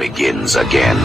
begins again.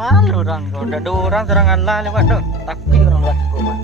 Malu orang kau, udah ada orang serangan lah lewat dong. Tapi orang lagi kau mah.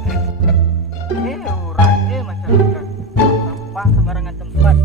Orang masyarakat sampah sembarangan tempat.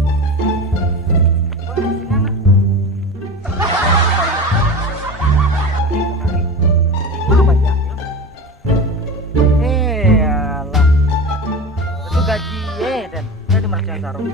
Kau di sini mana? Apa ya? Alah. Itu gaji dan saya merasa sarung.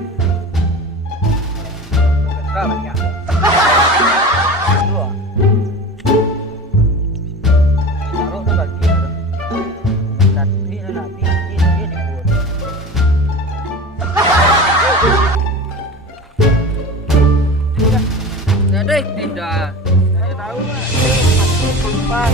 Berapa banyak? Dua. Tidak. Saya tahu mah.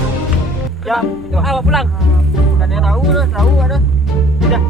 Jam itu awak pulang. Bukan dia tahu ada. Tidak.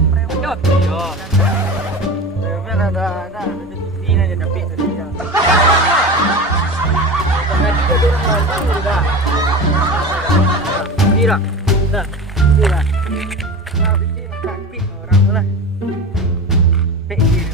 Lanjut. Yo. Saya ada di sini aja tapi itu dia. Tadi ada orang lain sudah. Tidak. Tidak. Nah, bikin kaki orang lah. Pikir.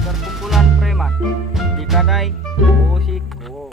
Perkumpulan preman di Kadai Musiko.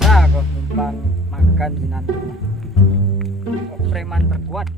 Nah, kau numpang makan di nanti. Preman terkuat.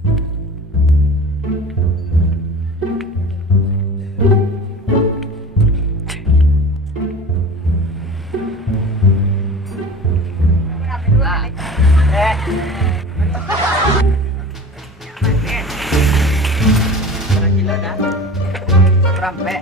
Rampe.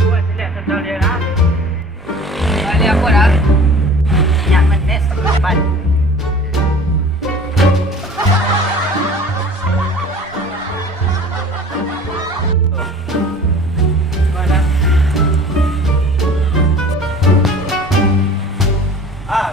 Gua tidak sedal dia lah. Kali aku dah. Ya menes ban. Mana?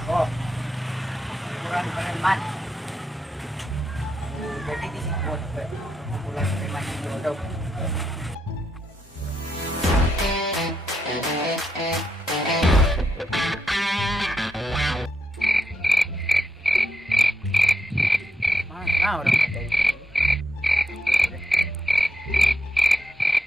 Kok. Kurang preman. Jadi disebut kumpulan preman jodoh. Mana orang kata itu?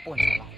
Pun salah.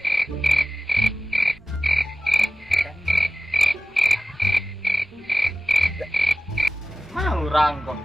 Mana orang kok?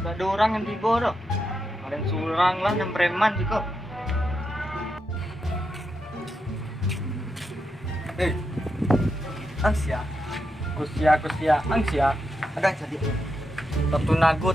Gak ada orang yang tiba dong. Ada yang surang lah, yang preman sih kok. Angsia, angsia. Ada jadi. Tatu nago.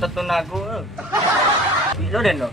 Bilo den lo.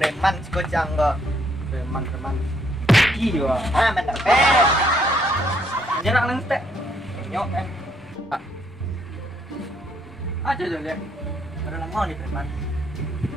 Preman sekocang go. Preman. Iya. Mantap. Jarak nang stek. Nyok Aja lihat. Ada lang mau di preman.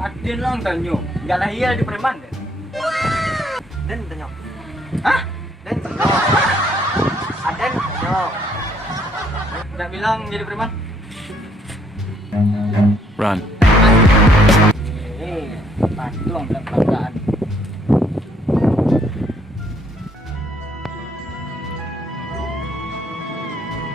Adin lang tanyo. Enggak lah iya di preman deh. Den tanyo. Hah? Den tanyo. Aden tanyo. Udah bilang jadi preman. Run. Patung belakang.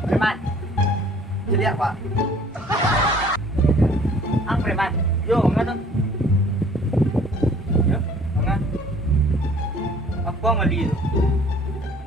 Preman. Jadi apa? Ang preman. Yo, enggak dong. Yo, enggak. Apa mali itu?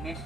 Nes.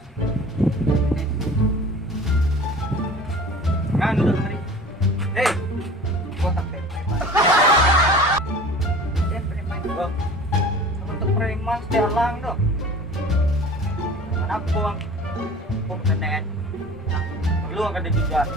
Kan duduk mari. Hei. Kotak preman. Preman. Oh. Untuk preman sejalan dong. Kenapa bang? Kok kenen? Perlu akan dijunjang.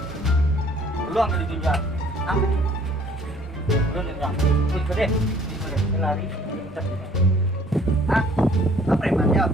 Apa? Belum dijunjang. Ikut deh. Lari. Apa preman ya?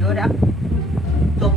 Yo dah. Tok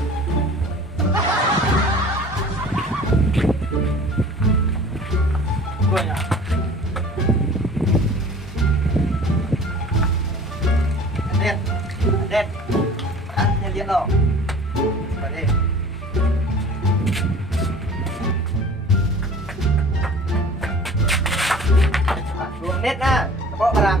2 menit nah, bawa barang.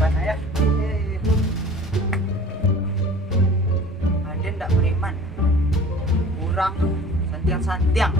Mana ya? Aden tak beriman. Kurang tuh, santiang-santiang.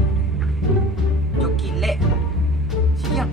Jokile. Siang.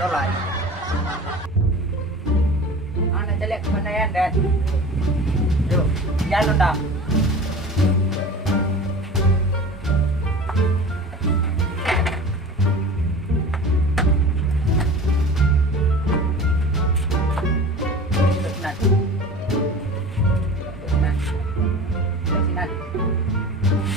Lo lari. Mana celek mana ya, Dan? Yuk, jalan dah.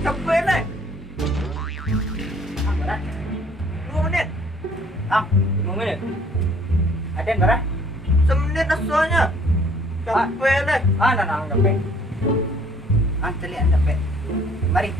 Capek nih. 2 menit. 2 menit. Aden berapa? Semenit soalnya. Capek nih. Nah, capek. Celian capek. Mari.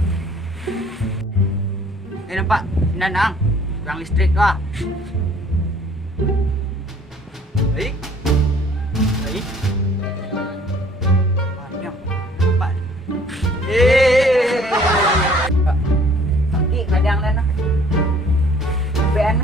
Ini Pak, Nanang. Yang listrik lah. Baik. Banyak. Pak. Sakit kadang lah. BN.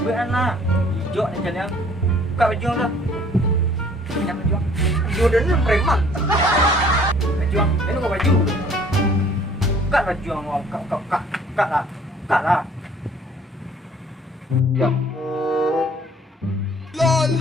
BN lah. Hijau nih jalan. Buka baju lah. Ini baju. Baju dan preman. Baju. Ini kok baju. Buka baju awal. Buka lah. Ya. LOL.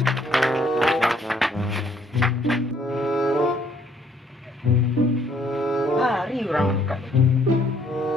Hari orang buka baju.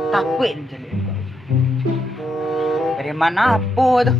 Takut jadi. Dari mana apa tuh?